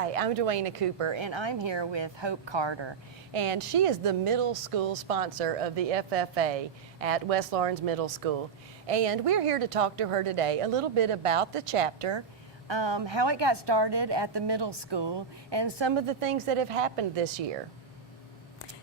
Hi, I'm Dwayna Cooper, and I'm here with Hope Carter. And she is the middle school sponsor of the FFA at West Laurens Middle School. And we're here to talk to her today a little bit about the chapter, how it got started at the middle school, and some of the things that have happened this year.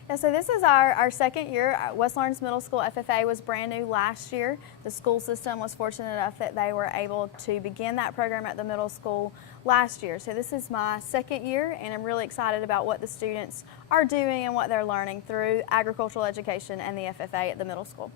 Yeah, so this is our second year. West Laurens Middle School FFA was brand new last year. The school system was fortunate enough that they were able to begin that program at the middle school last year. So this is my second year, and I'm really excited about what the students are doing and what they're learning through agricultural education and the FFA at the middle school.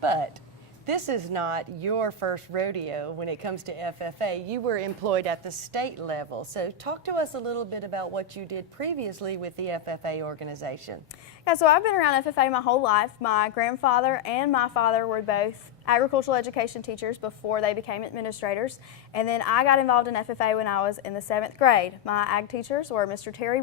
But this is not your first rodeo when it comes to FFA. You were employed at the state level. So talk to us a little bit about what you did previously with the FFA organization. Yeah, so I've been around FFA my whole life. My grandfather and my father were both agricultural education teachers before they became administrators. And then I got involved in FFA when I was in the 7th grade. My ag teachers were Mr. Terry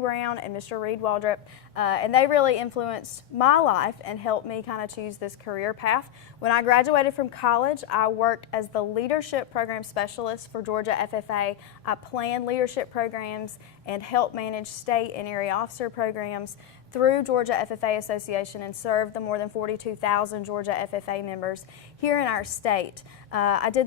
Brown and Mr. Reed Waldrop, and they really influenced my life and helped me kind of choose this career path. When I graduated from college, I worked as the leadership program specialist for Georgia FFA. I planned leadership programs and helped manage state and area officer programs through Georgia FFA Association and served the more than 42,000 Georgia FFA members here in our state. I did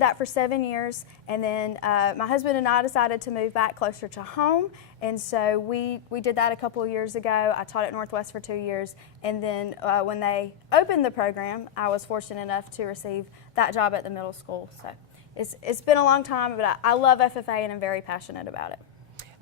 that for 7 years, and then my husband and I decided to move back closer to home, and so we did that a couple of years ago. I taught at Northwest for 2 years, and then when they opened the program, I was fortunate enough to receive that job at the middle school. So it's been a long time, but I love FFA and I'm very passionate about it.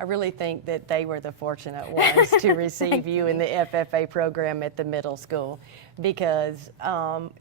I really think that they were the fortunate ones to receive you in the FFA program at the middle school, because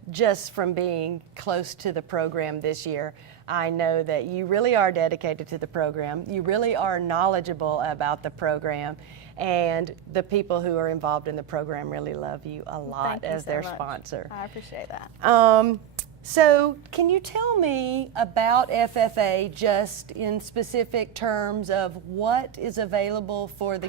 just from being close to the program this year, I know that you really are dedicated to the program. You really are knowledgeable about the program, and the people who are involved in the program really love you a lot as their sponsor. I appreciate that. So can you tell me about FFA just in specific terms of what is available for the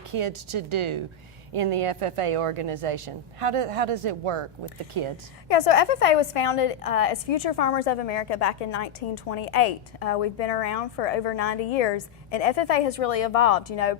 kids to do in the FFA organization? How does it work with the kids? Yeah, so FFA was founded as Future Farmers of America back in 1928. We've been around for over 90 years, and FFA has really evolved. You know,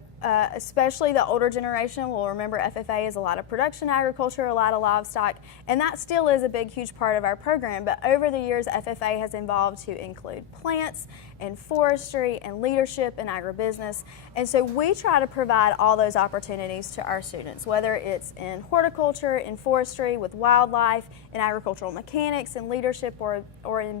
especially the older generation will remember FFA is a lot of production agriculture, a lot of livestock, and that still is a big, huge part of our program. But over the years, FFA has evolved to include plants and forestry and leadership and agribusiness. And so we try to provide all those opportunities to our students, whether it's in horticulture, in forestry, with wildlife, in agricultural mechanics, in leadership, or in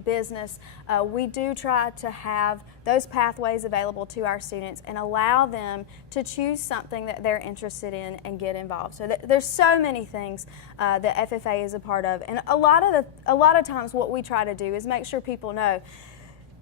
business. We do try to have those pathways available to our students and allow them to choose something that they're interested in and get involved. So there's so many things that FFA is a part of, and a lot of times what we try to do is make sure people know,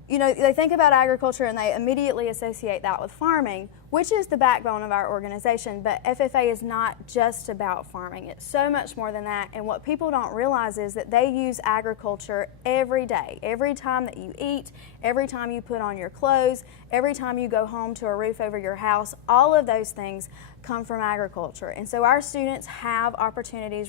you know, they think about agriculture and they immediately associate that with farming, which is the backbone of our organization, but FFA is not just about farming. It's so much more than that, and what people don't realize is that they use agriculture every day. Every time that you eat, every time you put on your clothes, every time you go home to a roof over your house, all of those things come from agriculture. And so our students have opportunities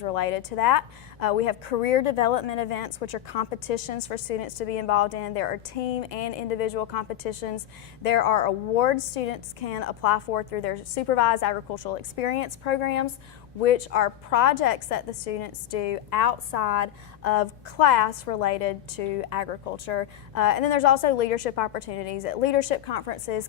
related to that. We have career development events, which are competitions for students to be involved in. There are team and individual competitions. There are awards students can apply for through their supervised agricultural experience programs, which are projects that the students do outside of class related to agriculture. And then there's also leadership opportunities at leadership conferences,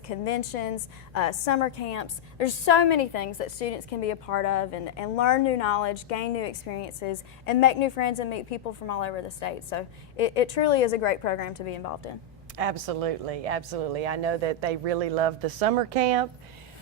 conventions, summer camps. There's so many things that students can be a part of and learn new knowledge, gain new experiences, and make new friends and meet people from all over the state. So it truly is a great program to be involved in. Absolutely, absolutely. I know that they really love the summer camp,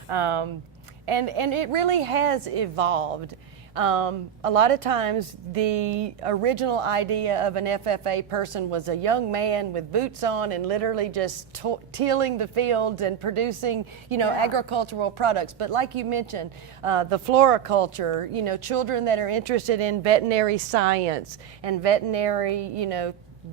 and it really has evolved. A lot of times the original idea of an FFA person was a young man with boots on and literally just tilling the fields and producing, you know, agricultural products. But like you mentioned, the floriculture, you know, children that are interested in veterinary science and veterinary, you know,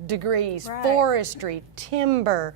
degrees, forestry, timber,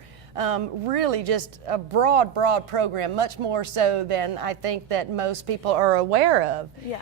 really just a broad program, much more so than I think that most people are aware of. Yeah.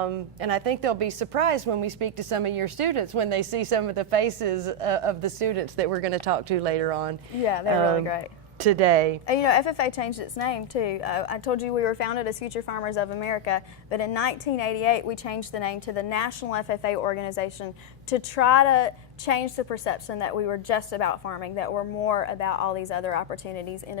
And I think they'll be surprised when we speak to some of your students when they see some of the faces of the students that we're going to talk to later on. Yeah, they're really great. today. You know, FFA changed its name too. I told you we were founded as Future Farmers of America, but in 1988 we changed the name to the National FFA Organization to try to change the perception that we were just about farming, that we're more about all these other opportunities in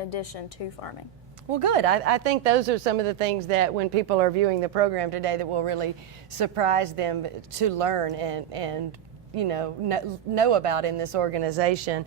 addition to farming. Well, good. I think those are some of the things that when people are viewing the program today that will really surprise them to learn and you know about in this organization.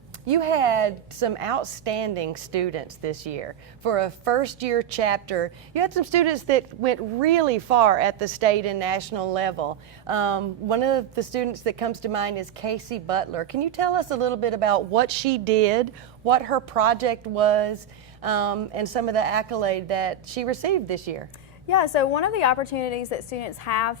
You had some outstanding students this year. For a first-year chapter, you had some students that went really far at the state and national level. One of the students that comes to mind is Casey Butler. Can you tell us a little bit about what she did, what her project was, and some of the accolade that she received this year? Yeah, so one of the opportunities that students have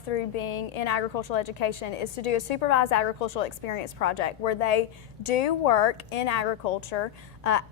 through being in agricultural education is to do a supervised agricultural experience project where they do work in agriculture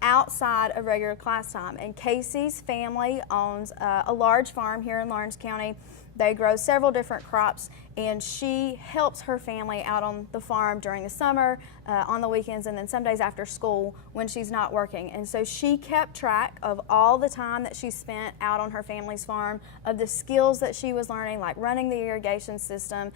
outside of regular class time. And Casey's family owns a large farm here in Laurens County. They grow several different crops, and she helps her family out on the farm during the summer, on the weekends, and then some days after school when she's not working. And so she kept track of all the time that she spent out on her family's farm, of the skills that she was learning, like running the irrigation system,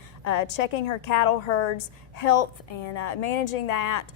checking her cattle herds, health, and managing that.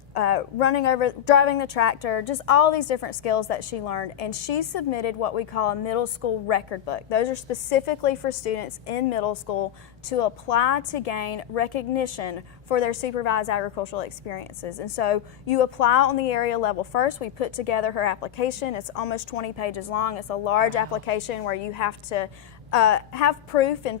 Driving the tractor, just all these different skills that she learned. And she submitted what we call a middle school record book. Those are specifically for students in middle school to apply to gain recognition for their supervised agricultural experiences. And so you apply on the area level first. We put together her application. It's almost 20 pages long. It's a large application where you have to have proof and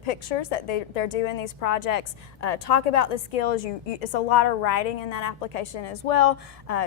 pictures that they're doing these projects, talk about the skills. It's a lot of writing in that application as well.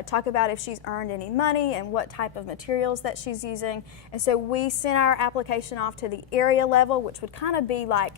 Talk about if she's earned any money and what type of materials that she's using. And so we sent our application off to the area level, which would kind of be like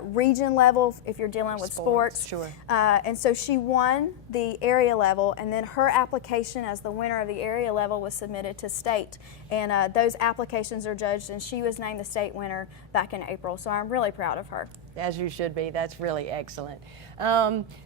region level if you're dealing with sports. Sure. And so she won the area level, and then her application as the winner of the area level was submitted to state. And those applications are judged, and she was named the state winner back in April. So I'm really proud of her. As you should be. That's really excellent.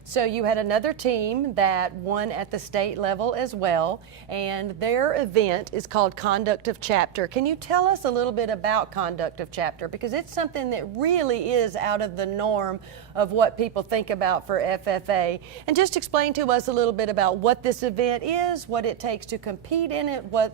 So you had another team that won at the state level as well, and their event is called Conduct of Chapter. Can you tell us a little bit about Conduct of Chapter? Because it's something that really is out of the norm of what people think about for FFA. And just explain to us a little bit about what this event is, what it takes to compete in it, what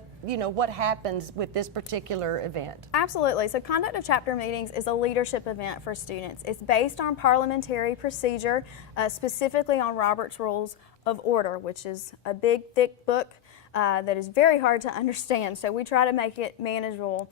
happens with this particular event. Absolutely. So Conduct of Chapter meetings is a leadership event for students. It's based on parliamentary procedure, specifically on Robert's Rules of Order, which is a big, thick book that is very hard to understand. So we try to make it manageable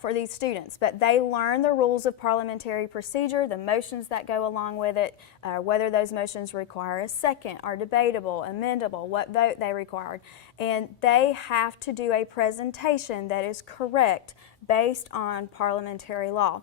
for these students. But they learn the rules of parliamentary procedure, the motions that go along with it, whether those motions require a second, are debatable, amendable, what vote they required. And they have to do a presentation that is correct based on parliamentary law.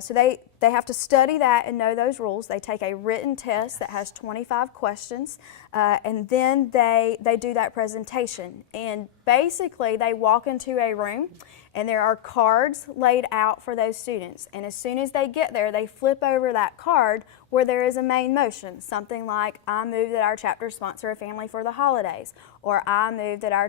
So they have to study that and know those rules. They take a written test that has 25 questions, and then they do that presentation. And basically, they walk into a room, and there are cards laid out for those students. And as soon as they get there, they flip over that card where there is a main motion, something like, I move that our chapter sponsor a family for the holidays, or I move that our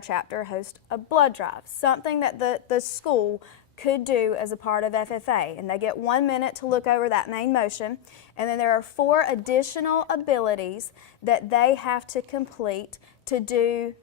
chapter host a blood drive, something that the school could do as a part of FFA. And they get 1 minute to look over that main motion. And then there are 4 additional abilities that they have to complete to do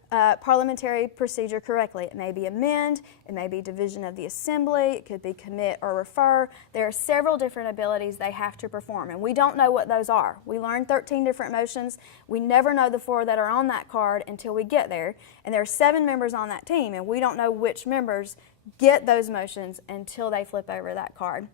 parliamentary procedure correctly. It may be amend, it may be division of the assembly, it could be commit or refer. There are several different abilities they have to perform, and we don't know what those are. We learned 13 different motions. We never know the 4 that are on that card until we get there. And there are 7 members on that team, and we don't know which members get those motions until they flip over that card.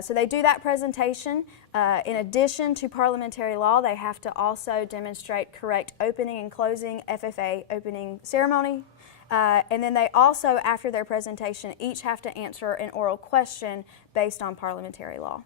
So they do that presentation. In addition to parliamentary law, they have to also demonstrate correct opening and closing FFA opening ceremony. And then they also, after their presentation, each have to answer an oral question based on parliamentary law.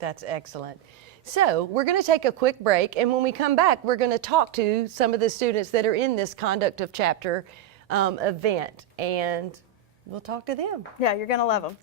That's excellent. So we're going to take a quick break, and when we come back, we're going to talk to some of the students that are in this Conduct of Chapter event, and we'll talk to them. Yeah, you're going to love them.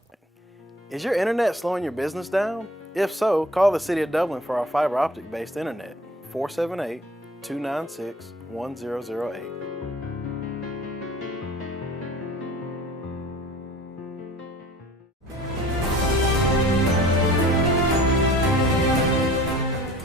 Is your internet slowing your business down? If so, call the City of Dublin for our fiber optic based internet, 478-296-1008.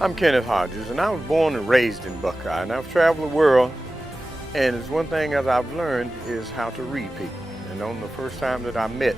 I'm Kenneth Hodges, and I was born and raised in Buckeye, and I've traveled the world, and it's one thing that I've learned is how to read people. And on the first time that I met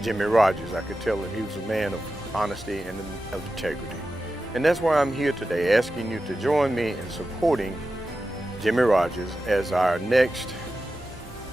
Jimmy Rogers, I could tell that he was a man of honesty and of integrity. And that's why I'm here today, asking you to join me in supporting Jimmy Rogers as our next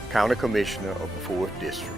County Commissioner of the 4th District.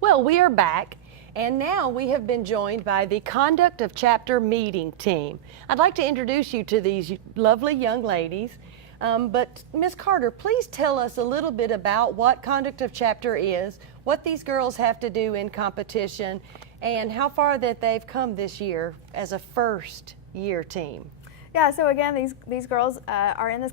Well, we are back, and now we have been joined by the Conduct of Chapter meeting team. I'd like to introduce you to these lovely young ladies, but Ms. Carter, please tell us a little bit about what Conduct of Chapter is, what these girls have to do in competition, and how far that they've come this year as a first-year team. Yeah, so again, these girls are in this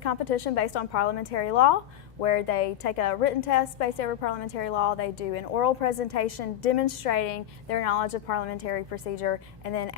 competition based on parliamentary law, where they take a written test based over parliamentary law. They do an oral presentation demonstrating their knowledge of parliamentary procedure, and then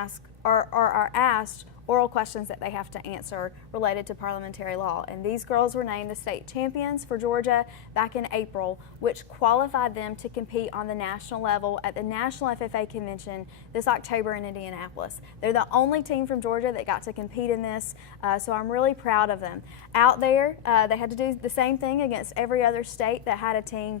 are asked oral questions that they have to answer related to parliamentary law. And these girls were named the state champions for Georgia back in April, which qualified them to compete on the national level at the National FFA Convention this October in Indianapolis. They're the only team from Georgia that got to compete in this, so I'm really proud of them. Out there, they had to do the same thing against every other state that had a team,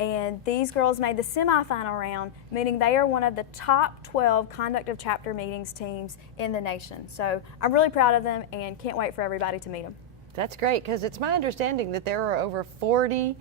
and these girls made the semifinal round, meaning they are one of the top 12 Conduct of Chapter meetings teams in the nation. So I'm really proud of them and can't wait for everybody to meet them. That's great, because it's my understanding that there are over 40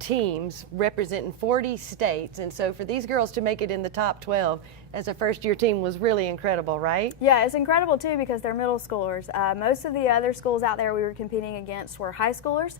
teams representing 40 states, and so for these girls to make it in the top 12 as a first-year team was really incredible, right? Yeah, it's incredible too because they're middle schoolers. Most of the other schools out there we were competing against were high schoolers.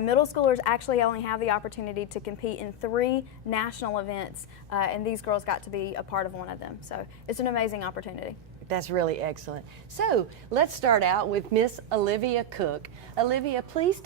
Middle schoolers actually only have the opportunity to compete in 3 national events, and these girls got to be a part of one of them. So it's an amazing opportunity. That's really excellent. So let's start out with Miss Olivia Cook. Olivia, please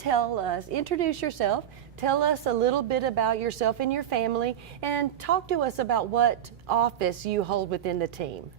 introduce yourself, tell us a little bit about yourself and your family, and talk to us about what office you hold within the team.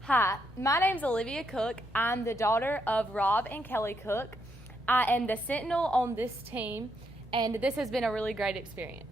Hi, my name's Olivia Cook. I'm the daughter of Rob and Kelly Cook. I am the sentinel on this team, and this has been a really great experience.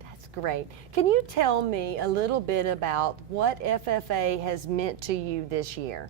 That's great. Can you tell me a little bit about what FFA has meant to you this year?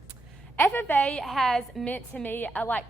FFA has meant to me,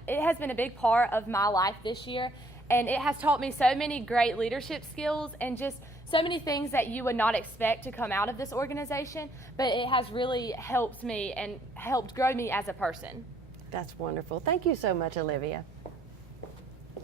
it has been a big part of my life this year, and it has taught me so many great leadership skills and just so many things that you would not expect to come out of this organization, but it has really helped me and helped grow me as a person. That's wonderful. Thank you so much, Olivia.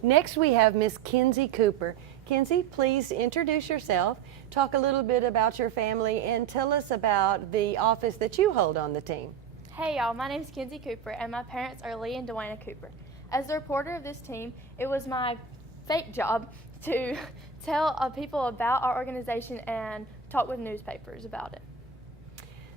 Next we have Miss Kinsey Cooper. Kinsey, please introduce yourself, talk a little bit about your family, and tell us about the office that you hold on the team. Hey y'all, my name is Kinsey Cooper and my parents are Lee and Dwayna Cooper. As the reporter of this team, it was my fake job to tell people about our organization and talk with newspapers about it.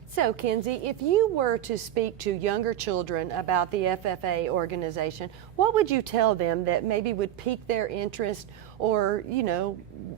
So, Kinsey, if you were to speak to younger children about the FFA organization, what would you tell them that maybe would pique their interest or,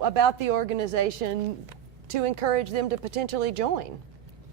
about the organization to encourage them to potentially join?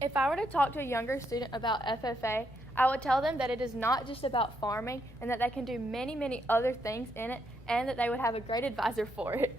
If I were to talk to a younger student about FFA, I would tell them that it is not just about farming and that they can do many, many other things in it and that they would have a great advisor for it.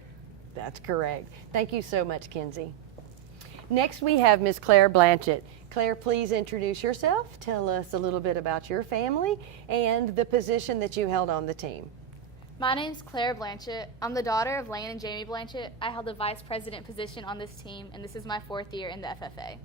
That's correct. Thank you so much, Kinsey. Next, we have Miss Claire Blanchett. Claire, please introduce yourself. Tell us a little bit about your family and the position that you held on the team. My name's Claire Blanchett. I'm the daughter of Lane and Jamie Blanchett. I held the vice president position on this team, and this is my 4th year in the FFA.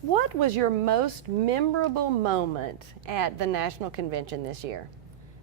What was your most memorable moment at the National Convention this year?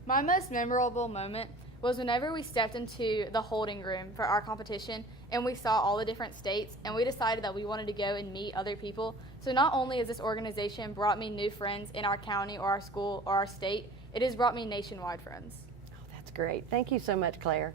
My most memorable moment was whenever we stepped into the holding room for our competition and we saw all the different states and we decided that we wanted to go and meet other people. So not only has this organization brought me new friends in our county or our school or our state, it has brought me nationwide friends. Oh, that's great. Thank you so much, Claire.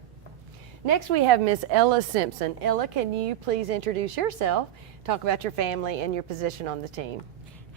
Next we have Miss Ella Simpson. Ella, can you please introduce yourself, talk about your family and your position on the team?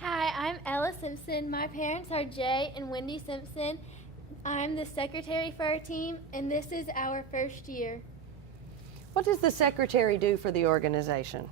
Hi, I'm Ella Simpson. My parents are Jay and Wendy Simpson. I'm the secretary for our team, and this is our first year. What does the secretary do for the organization?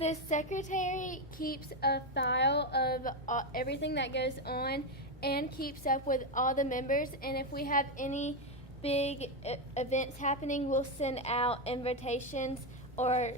The secretary keeps a file of everything that goes on and keeps up with all the members, and if we have any big events happening, we'll send out invitations or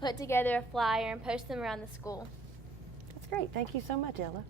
put together a flyer and post them around the school. That's great. Thank you so much, Ella.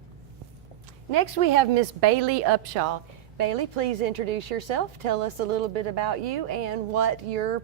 Next, we have Miss Bailey Upshaw. Bailey, please introduce yourself. Tell us a little bit about you and what your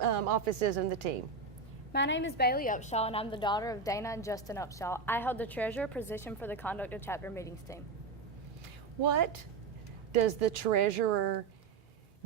office is in the team. My name is Bailey Upshaw, and I'm the daughter of Dana and Justin Upshaw. I held the treasurer position for the Conduct of Chapter Meetings team. What does the treasurer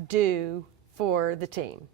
do for the team?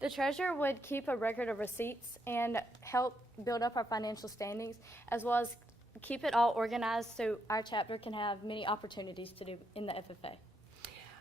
The treasurer would keep a record of receipts and help build up our financial standings, as well as keep it all organized so our chapter can have many opportunities to do in the FFA.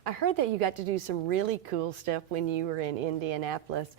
I heard that you got to do some really cool stuff when you were in Indianapolis.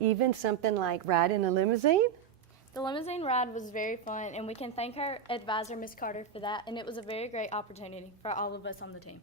Even something like ride in a limousine? The limousine ride was very fun, and we can thank our advisor, Ms. Carter, for that, and it was a very great opportunity for all of us on the team.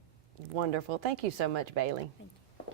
Wonderful. Thank you so much, Bailey. Thank you.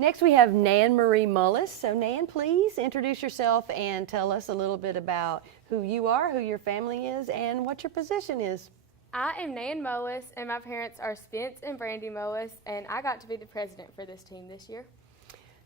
Next, we have Nan Marie Mullis. So, Nan, please introduce yourself and tell us a little bit about who you are, who your family is, and what your position is. I am Nan Mullis, and my parents are Spence and Brandy Mullis, and I got to be the president for this team this year.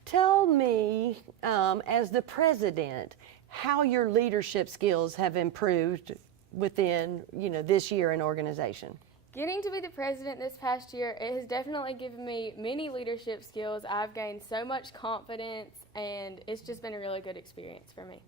Tell me, as the president, how your leadership skills have improved within, this year in organization. Getting to be the president this past year, it has definitely given me many leadership skills. I've gained so much confidence, and it's just been a really good experience for me.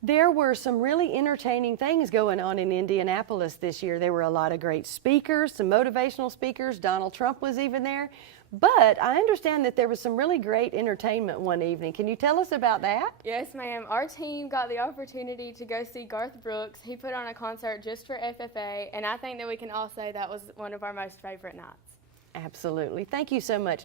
There were some really entertaining things going on in Indianapolis this year. There were a lot of great speakers, some motivational speakers. Donald Trump was even there. But I understand that there was some really great entertainment one evening. Can you tell us about that? Yes, ma'am. Our team got the opportunity to go see Garth Brooks. He put on a concert just for FFA, and I think that we can all say that was one of our most favorite nights. Absolutely. Thank you so much,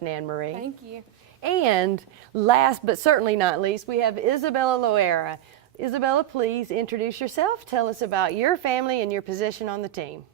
Nan Marie. Thank you. And last but certainly not least, we have Isabella Loera. Isabella, please introduce yourself. Tell us about your family and your position on the team.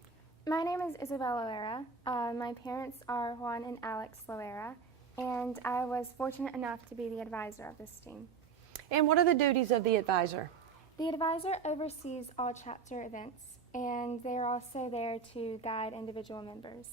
My name is Isabella Loera. My parents are Juan and Alex Loera, and I was fortunate enough to be the advisor of this team. And what are the duties of the advisor? The advisor oversees all chapter events, and they are also there to guide individual members.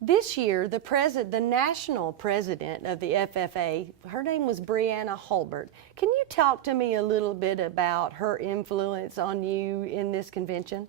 This year, the national president of the FFA, her name was Brianna Hulbert. Can you talk to me a little bit about her influence on you in this convention?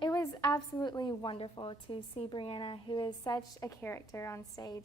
It was absolutely wonderful to see Brianna, who is such a character on stage.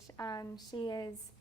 She is,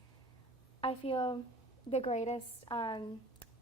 I feel, the greatest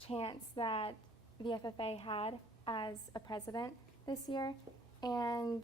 chance that the FFA had as a president this year, and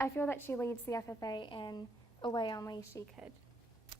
I feel that she leads the FFA in a way only she could.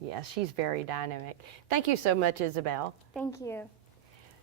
Yes, she's very dynamic. Thank you so much, Isabel. Thank you.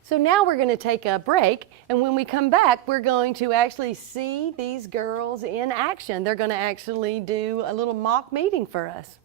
So now we're going to take a break, and when we come back, we're going to actually see these girls in action. They're going to actually do a little mock meeting for us.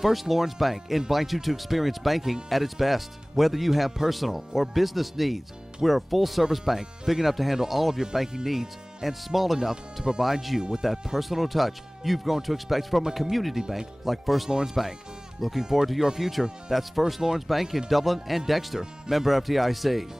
First Laurens Bank invites you to experience banking at its best. Whether you have personal or business needs, we're a full-service bank big enough to handle all of your banking needs and small enough to provide you with that personal touch you've grown to expect from a community bank like First Laurens Bank. Looking forward to your future. That's First Laurens Bank in Dublin and Dexter. Member FDIC.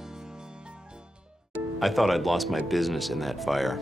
I thought I'd lost my business in that fire,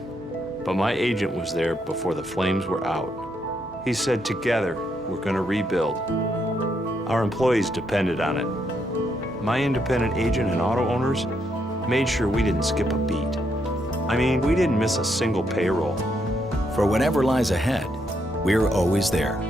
but my agent was there before the flames were out. He said, together, we're going to rebuild. Our employees depended on it. My independent agent and auto owners made sure we didn't skip a beat. I mean, we didn't miss a single payroll. For whatever lies ahead, we're always there.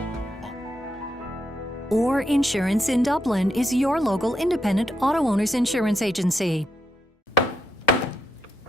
Orr Insurance in Dublin is your local independent auto owners insurance agency.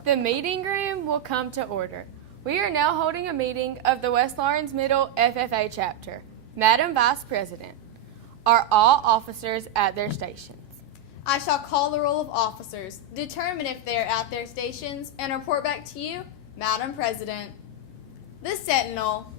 The meeting room will come to order. We are now holding a meeting of the West Laurens Middle FFA chapter. Madam Vice President, are all officers at their stations? I shall call the roll of officers, determine if they are at their stations, and report back to you, Madam President. The Sentinel.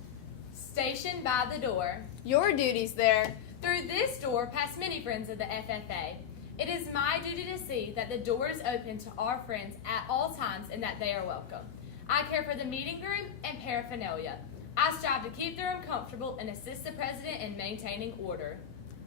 Stationed by the door. Your duties there. Through this door pass many friends of the FFA. It is my duty to see that the door is open to our friends at all times and that they are welcome. I care for the meeting room and paraphernalia. I strive to keep the room comfortable and assist the president in maintaining order.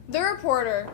The reporter.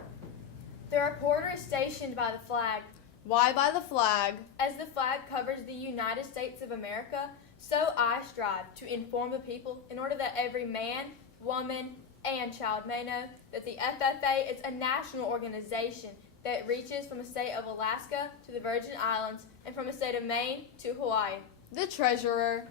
The reporter is stationed by the flag. Why by the flag? As the flag covers the United States of America, so I strive to inform the people in order that every man, woman, and child may know that the FFA is a national organization that reaches from the state of Alaska to the Virgin Islands and from the state of Maine to Hawaii. The treasurer.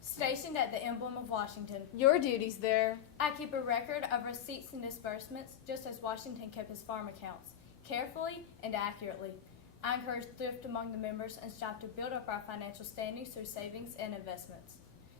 Stationed at the emblem of Washington. Your duties there. I keep a record of receipts and disbursements, just as Washington kept his farm accounts, carefully and accurately. I encourage thrift among the members and strive to build up our financial standings through savings and investments.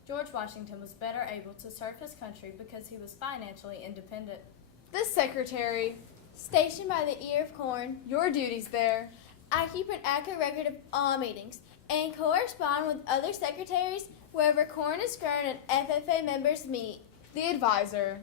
George Washington was better able to serve his country because he was financially independent. The secretary. Stationed by the ear of corn. Your duties there. I keep an accurate record of all meetings and correspond with other secretaries wherever corn is grown and FFA members meet. The advisor.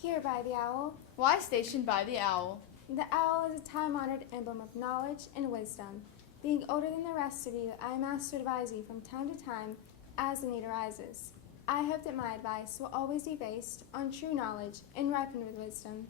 Here by the owl. Why stationed by the owl? The owl is a time-honored emblem of knowledge and wisdom. Being older than the rest of you, I am asked to advise you from time to time as the need arises. I hope that my advice will always be based on true knowledge and ripened with wisdom.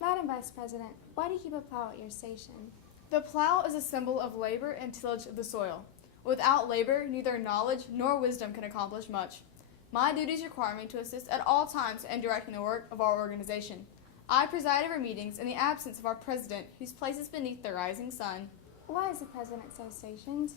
Madam Vice President, why do you keep a plow at your station? The plow is a symbol of labor and tillage of the soil. Without labor, neither knowledge nor wisdom can accomplish much. My duties require me to assist at all times in directing the work of our organization. I preside over meetings in the absence of our president, whose place is beneath the rising sun. Why is the president so stationed?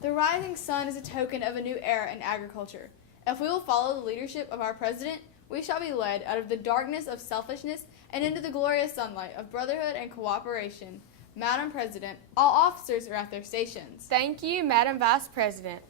The rising sun is a token of a new era in agriculture. If we will follow the leadership of our president, we shall be led out of the darkness of selfishness and into the glorious sunlight of brotherhood and cooperation. Madam President, all officers are at their stations. Thank you, Madam Vice President.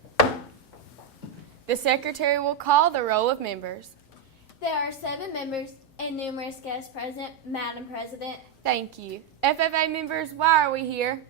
The Secretary will call the roll of members. There are 7 members and numerous guests present, Madam President. Thank you. FFA members, why are we here?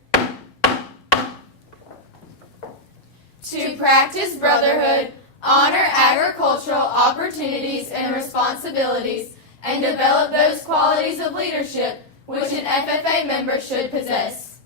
To practice brotherhood, honor agricultural opportunities and responsibilities, and develop those qualities of leadership which an FFA member should possess.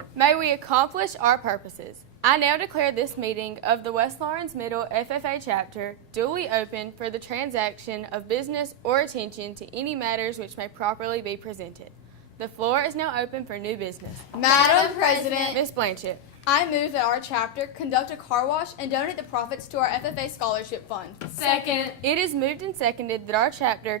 May we accomplish our purposes. I now declare this meeting of the West Laurens Middle FFA chapter duly open for the transaction of business or attention to any matters which may properly be presented. The floor is now open for new business. Madam President, Ms. Blanchett. I move that our chapter conduct a car wash and donate the profits to our FFA Scholarship Fund. Second. It is moved and seconded that our chapter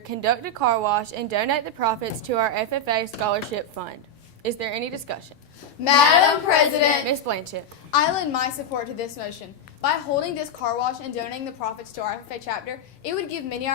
conduct a car wash and donate the profits to our FFA Scholarship Fund. Is there any discussion? Madam President, Ms. Blanchett. I lend my support to this motion. By holding this car wash and donating the profits to our FFA chapter, it would give many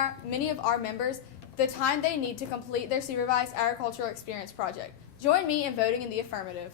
of our members the time they need to complete their supervised agricultural experience project. Join me in voting in the affirmative.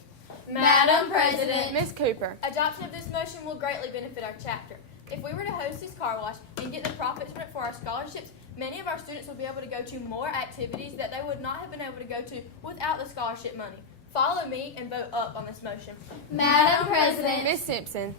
Madam President, Ms. Cooper. adoption of this motion will greatly benefit our chapter. If we were to host this car wash and get the profits from it for our scholarships, many of our students will be able to go to more activities that they would not have been able to go to without the scholarship money. Follow me and vote up on this motion. Madam President, Ms. Simpson.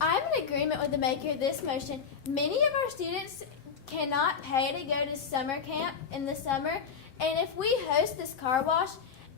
I'm in agreement with the maker of this motion. Many of our students cannot pay to go to summer camp in the summer, and if we host this car wash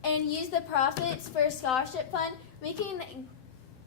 and use the profits for a scholarship fund, we can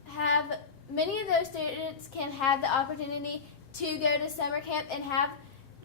have, many of those students can have the opportunity to go to summer camp and have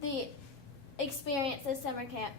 the experience of summer camp.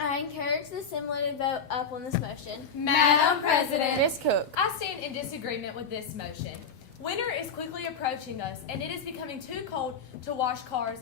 I encourage the Assembly to vote up on this motion. Madam President, Ms. Cook. I stand in disagreement with this motion. Winter is quickly approaching us, and it is becoming too cold to wash cars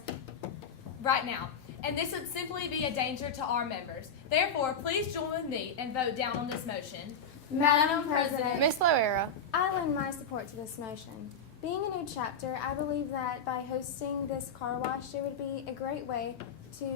right now. And this would simply be a danger to our members. Therefore, please join with me and vote down on this motion. Madam President, Ms. Loera. I lend my support to this motion. Being a new chapter, I believe that by hosting this car wash, it would be a great way to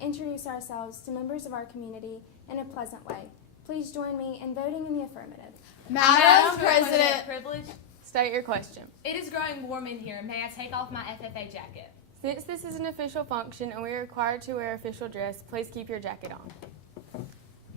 introduce ourselves to members of our community in a pleasant way. Please join me in voting in the affirmative. Madam President, Privilege. State your question. It is growing warm in here. May I take off my FFA jacket? Since this is an official function and we are required to wear official dress, please keep your jacket on.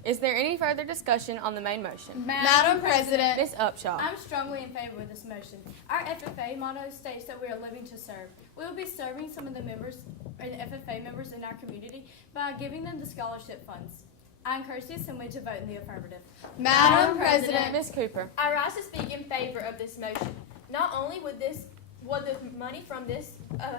Is there any further discussion on the main motion? Madam President, Ms. Upshaw. I'm strongly in favor of this motion. Our FFA motto states that we are living to serve. We will be serving some of the members and FFA members in our community by giving them the scholarship funds. I encourage the Assembly to vote in the affirmative. Madam President, Ms. Cooper. I rise to speak in favor of this motion. Not only would the money from this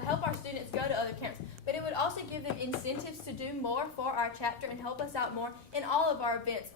help our students go to other camps, but it would also give them incentives to do more for our chapter and help us out more in all of our events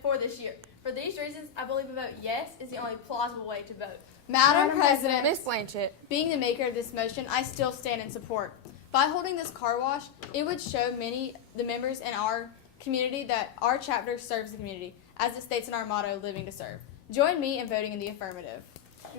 for this year. For these reasons, I believe a vote yes is the only plausible way to vote. Madam President, Ms. Blanchett. being the maker of this motion, I still stand in support. By holding this car wash, it would show the members in our community that our chapter serves the community, as it states in our motto, living to serve. Join me in voting in the affirmative.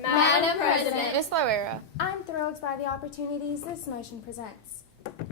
Madam President. Ms. Loera. I'm thrilled by the opportunities this motion presents.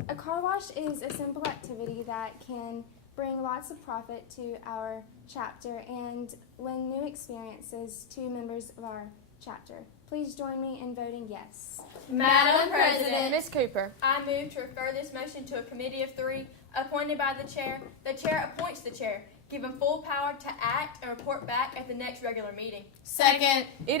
A car wash is a simple activity that can bring lots of profit to our chapter and lend new experiences to members of our chapter. Please join me in voting yes. Madam President. Ms. Cooper. I move to refer this motion to a committee of 3, appointed by the chair. The chair appoints the chair, given full power to act and report back at the next regular meeting. Second. It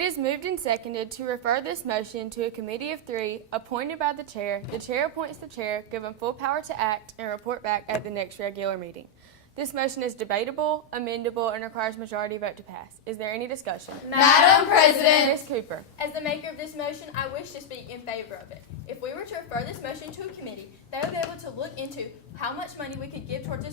is moved and seconded to refer this motion to a committee of 3, appointed by the chair. The chair appoints the chair, given full power to act and report back at the next regular meeting. This motion is debatable, amendable, and requires majority vote to pass. Is there any discussion? Madam President. Ms. Cooper. As the maker of this motion, I wish to speak in favor of it. If we were to refer this motion to a committee, they would be able to look into how much money we could give towards a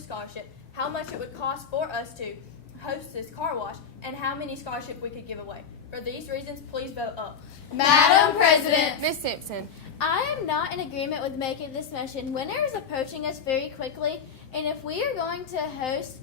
scholarship, how much it would cost for us to host this car wash, and how many scholarships we could give away. For these reasons, please vote up. Madam President. Ms. Simpson. I am not in agreement with making this motion. Winter is approaching us very quickly, and if we are going to host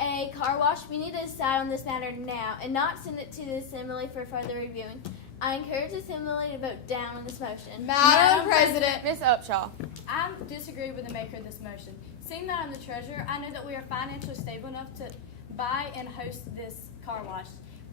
a car wash, we need to decide on this matter now and not send it to the Assembly for further reviewing. I encourage the Assembly to vote down on this motion. Madam President. Ms. Upshaw. I disagree with the maker of this motion. Seeing that I'm the treasurer, I know that we are financially stable enough to buy and host this car wash.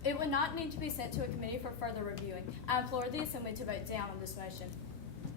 It would not need to be sent to a committee for further reviewing. I implore the Assembly to vote down on this motion.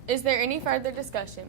Is there any further discussion?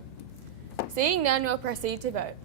Seeing none, we'll proceed to vote.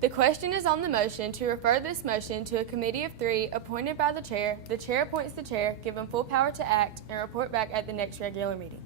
The question is on the motion to refer this motion to a committee of 3 appointed by the chair. The chair appoints the chair, given full power to act, and report back at the next regular meeting.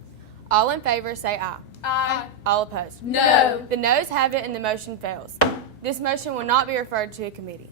All in favor say aye. Aye. All opposed? No. The noes have it and the motion fails. This motion will not be referred to a committee.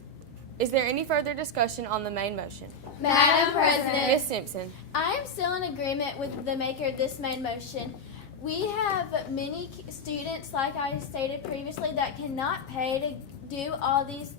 Is there any further discussion on the main motion? Madam President. Ms. Simpson. I am still in agreement with the maker of this main motion. We have many students, like I stated previously, that cannot pay to do all these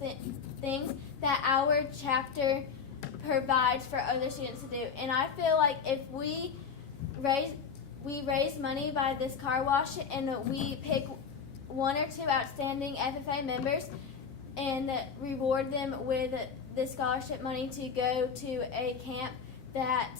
things that our chapter provides for other students to do. And I feel like if we raise money by this car wash and we pick 1 or 2 outstanding FFA members and reward them with the scholarship money to go to a camp, that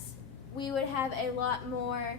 we would have a lot more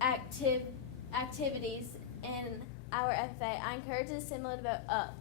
activities in our FFA. I encourage the Assembly to vote up.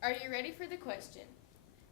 Are you ready for the question?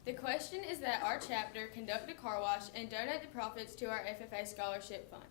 The question is that our chapter conduct a car wash and donate the profits to our FFA scholarship fund.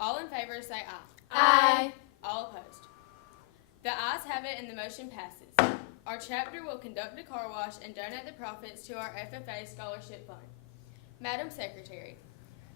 All in favor say aye. Aye. All opposed? The ayes have it and the motion passes. Our chapter will conduct a car wash and donate the profits to our FFA scholarship fund. Madam Secretary,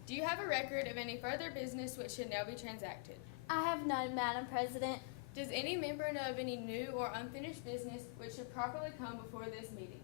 do you have a record of any further business which should now be transacted? I have none, Madam President. Does any member know of any new or unfinished business which should properly come before this meeting?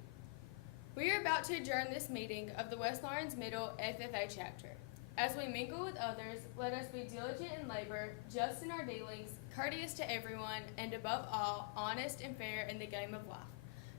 We are about to adjourn this meeting of the West Laurens Middle FFA chapter. As we mingle with others, let us be diligent in labor, just in our dealings, courteous to everyone, and above all, honest and fair in the game of life.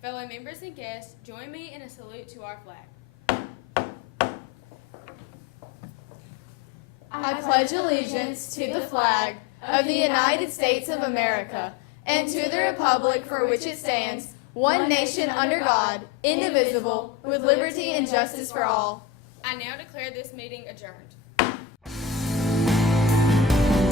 Fellow members and guests, join me in a salute to our flag. I pledge allegiance to the flag of the United States of America and to the republic for which it stands, one nation under God, indivisible, with liberty and justice for all. I now declare this meeting adjourned.